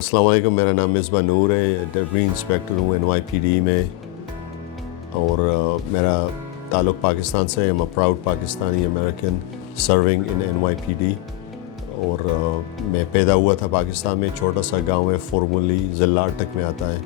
अस्सलाम वालेकुम, मेरा नाम मिसबा नूर है। डिप्टी इंस्पेक्टर हूँ NYPD में और मेरा ताल्लुक़ पाकिस्तान से है। I'm a proud Pakistani American serving in NYPD। और मैं पैदा हुआ था पाकिस्तान में, छोटा सा गांव है फॉर्मली ज़िला अटक में आता है।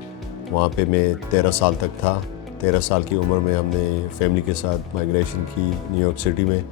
वहाँ पे मैं 13 साल तक था। 13 साल की उम्र में हमने फैमिली के साथ माइग्रेशन की न्यूयॉर्क सिटी में,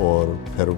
और फिर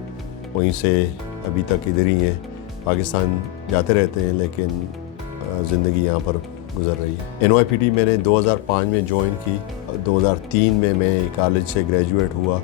वहीं से अभी तक इधर ही हैं। पाकिस्तान जाते रहते हैं लेकिन ज़िंदगी यहाँ पर गुजर रही है। NYPD मैंने 2005 में ज्वाइन की। 2003 में मैं कॉलेज से ग्रेजुएट हुआ।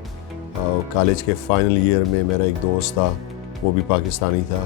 कॉलेज के फाइनल ईयर में मेरा एक दोस्त था, वो भी पाकिस्तानी था।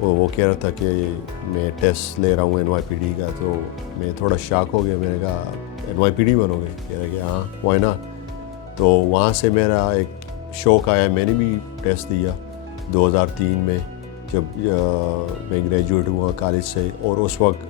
वो कह रहा था कि मैं टेस्ट ले रहा हूँ NYPD का, तो मैं थोड़ा शॉक हो गया। मैंने कहा NYPD बनोगे? कह रहा कि हाँ, व्हाई नॉट। तो वहाँ से मेरा एक शौक़ आया, मैंने भी टेस्ट दिया 2003 में जब मैं ग्रेजुएट हुआ कॉलेज से। और उस वक्त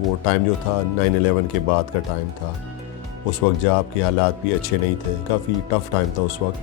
वो टाइम जो था 9/11 के बाद का टाइम था। उस वक्त जॉब के हालात भी अच्छे नहीं थे, काफ़ी टफ़ टाइम था उस वक्त।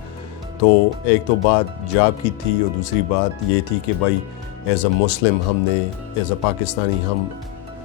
तो एक तो बात जॉब की थी और दूसरी बात ये थी कि भाई एज़ अ मुस्लिम हमने, एज़ अ पाकिस्तानी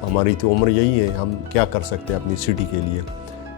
हमारी तो उम्र यही है, हम क्या कर सकते हैं अपनी सिटी के लिए।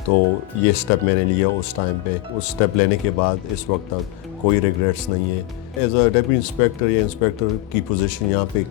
तो ये स्टेप मैंने लिया उस टाइम पे। उस स्टेप लेने के बाद इस वक्त तक कोई रिग्रेट्स नहीं है। एज़ अ डिप्टी इंस्पेक्टर या इंस्पेक्टर की पोजीशन यहाँ पे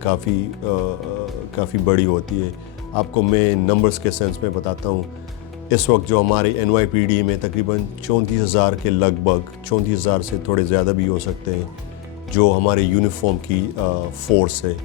काफ़ी बड़ी होती है। आपको मैं नंबर्स के सेंस में बताता हूँ। इस वक्त जो हमारे NYPD में तकरीबन 34,000 के लगभग, 34,000 से थोड़े ज़्यादा भी हो सकते हैं, जो हमारे यूनिफॉर्म की फ़ोर्स है।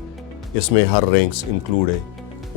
इसमें हर रैंक्स इंक्लूड है,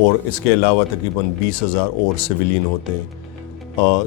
और इसके अलावा तकरीबन 20,000 और सिविलियन होते हैं।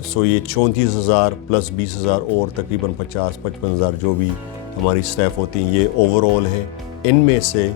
सो ये 34,000 प्लस 20,000 और तकरीबन 50-55,000 जो भी हमारी स्टाफ होती हैं, ये ओवरऑल है। इनमें से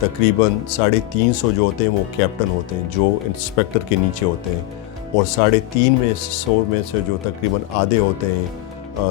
तकरीबन 350 जो होते हैं वो कैप्टन होते हैं, जो इंस्पेक्टर के नीचे होते हैं। और 350 में से जो तकरीबन आधे होते हैं,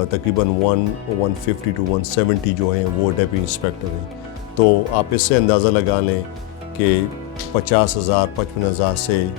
तकरीबन 150 to 170 जो हैं वो डिप्टी इंस्पेक्टर हैं। तो आप इससे अंदाज़ा लगा लें कि 50,000 55,000 से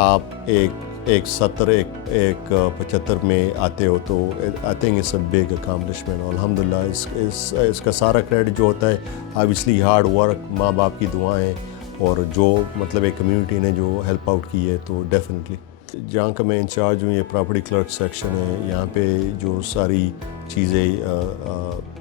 आप एक 75 में आते हो, तो I think it's a big accomplishment. अल्हम्दुलिल्लाह इसका सारा क्रेडिट जो होता है ऑब्वियसली हार्ड वर्क, माँ बाप की दुआएं, और जो मतलब एक कम्युनिटी ने जो हेल्प आउट की है। तो डेफिनेटली जहाँ का मैं इंचार्ज हूँ, ये प्रॉपर्टी क्लर्क सेक्शन है। यहाँ पे जो सारी चीज़ें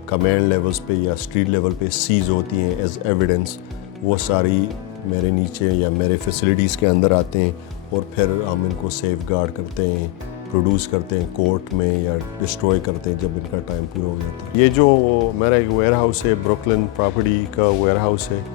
कमांड लेवल्स पे या स्ट्रीट लेवल पे सीज होती हैं एज एविडेंस, वो सारी मेरे नीचे या मेरे फैसिलिटीज़ के अंदर आते हैं, और फिर हम इनको सेफ गार्ड करते हैं, प्रोड्यूस करते हैं कोर्ट में या डिस्ट्रॉय करते हैं जब इनका टाइम पूरा हो जाता है। ये जो मेरा एक वेयर हाउस है, ब्रुकलिन प्रॉपर्टी का वेयर हाउस है।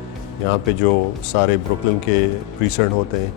यहाँ पे जो सारे ब्रुकलिन के प्रीसेंट होते हैं,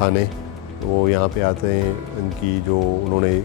थाने, वो यहाँ पे आते हैं। इनकी जो उन्होंने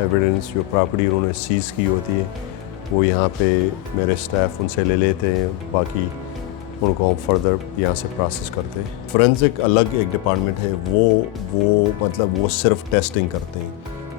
एविडेंस, जो प्रॉपर्टी उन्होंने सीज़ की होती है, वो यहाँ पे मेरे स्टाफ उनसे ले लेते हैं। बाकी उनको हम फर्दर यहाँ से प्रोसेस करते हैं। फोरेंसिक अलग एक डिपार्टमेंट है, वो सिर्फ टेस्टिंग करते हैं।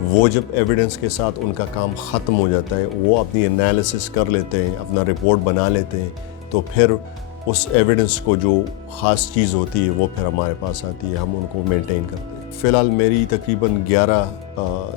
वो जब एविडेंस के साथ उनका काम ख़त्म हो जाता है, वो अपनी एनालिसिस कर लेते हैं, अपना रिपोर्ट बना लेते हैं। तो फिर उस एविडेंस को जो ख़ास चीज़ होती है वो फिर हमारे पास आती है, हम उनको मेंटेन करते हैं। फ़िलहाल मेरी तकरीबन 11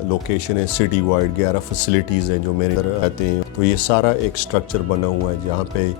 लोकेशन है सिटी वाइड, 11 फैसिलिटीज़ हैं जो मेरे अंदर रहते हैं। तो ये सारा एक स्ट्रक्चर बना हुआ है जहाँ पे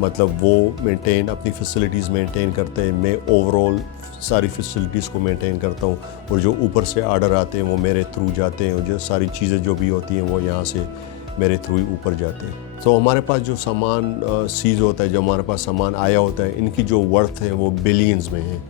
मतलब वो मेंटेन अपनी फैसिलिटीज़ मेंटेन करते हैं। मैं ओवरऑल सारी फैसिलिटीज़ को मेंटेन करता हूँ, और जो ऊपर से आर्डर आते हैं वो मेरे थ्रू जाते हैं, और जो सारी चीज़ें जो भी होती हैं वो यहाँ से मेरे थ्रू ही ऊपर जाते हैं। तो हमारे पास जो सामान सीज होता है, जो हमारे पास सामान आया होता है, इनकी जो वर्थ है वो बिलियंस में है,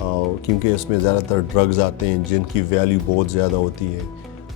क्योंकि इसमें ज़्यादातर ड्रग्स आते हैं जिनकी वैल्यू बहुत ज़्यादा होती है।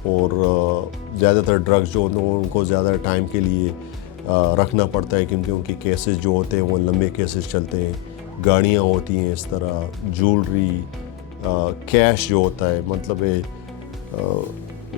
और ज़्यादातर ड्रग्स जो उनको ज़्यादा टाइम के लिए रखना पड़ता है, क्योंकि उनके केसेस जो होते हैं वो लंबे केसेस चलते हैं। गाड़ियाँ होती हैं इस तरह, ज्वेलरी, कैश जो होता है, मतलब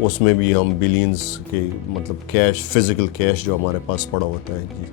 उसमें भी हम बिलियंस के मतलब कैश, फ़िज़िकल कैश जो हमारे पास पड़ा होता है। जी,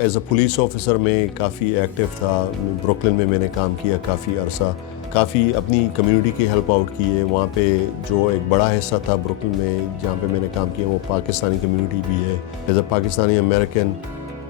एज़ अ पुलिस ऑफिसर मैं काफ़ी एक्टिव था। ब्रुकलिन में मैंने काम किया काफ़ी अरसा, काफ़ी अपनी कम्युनिटी की हेल्प आउट की है। वहाँ पे जो एक बड़ा हिस्सा था ब्रुकलिन में जहाँ पे मैंने काम किया, वो पाकिस्तानी कम्युनिटी भी है। एज़ अ पाकिस्तानी अमेरिकन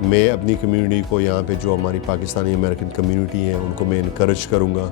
मैं अपनी कम्युनिटी को, यहाँ पे जो हमारी पाकिस्तानी अमेरिकन कम्युनिटी है, उनको मैं इनकरेज करूँगा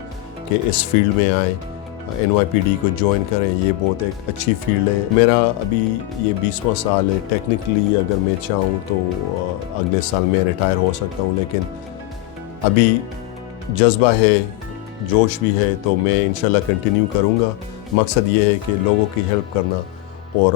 कि इस फील्ड में आएँ, NYPD को ज्वाइन करें। ये बहुत एक अच्छी फील्ड है। मेरा अभी ये 20वां साल है। टेक्निकली अगर मैं चाहूँ तो अगले साल मैं रिटायर हो सकता हूँ, लेकिन अभी جذبہ ہے، جوش بھی ہے، تو میں انشاءاللہ کنٹینیو کروں گا. مقصد یہ ہے کہ لوگوں کی ہیلپ کرنا، اور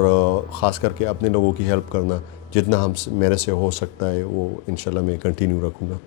خاص کر کے اپنے لوگوں کی ہیلپ کرنا، جتنا میرے سے ہو سکتا ہے وہ انشاءاللہ میں کنٹینیو رکھوں گا.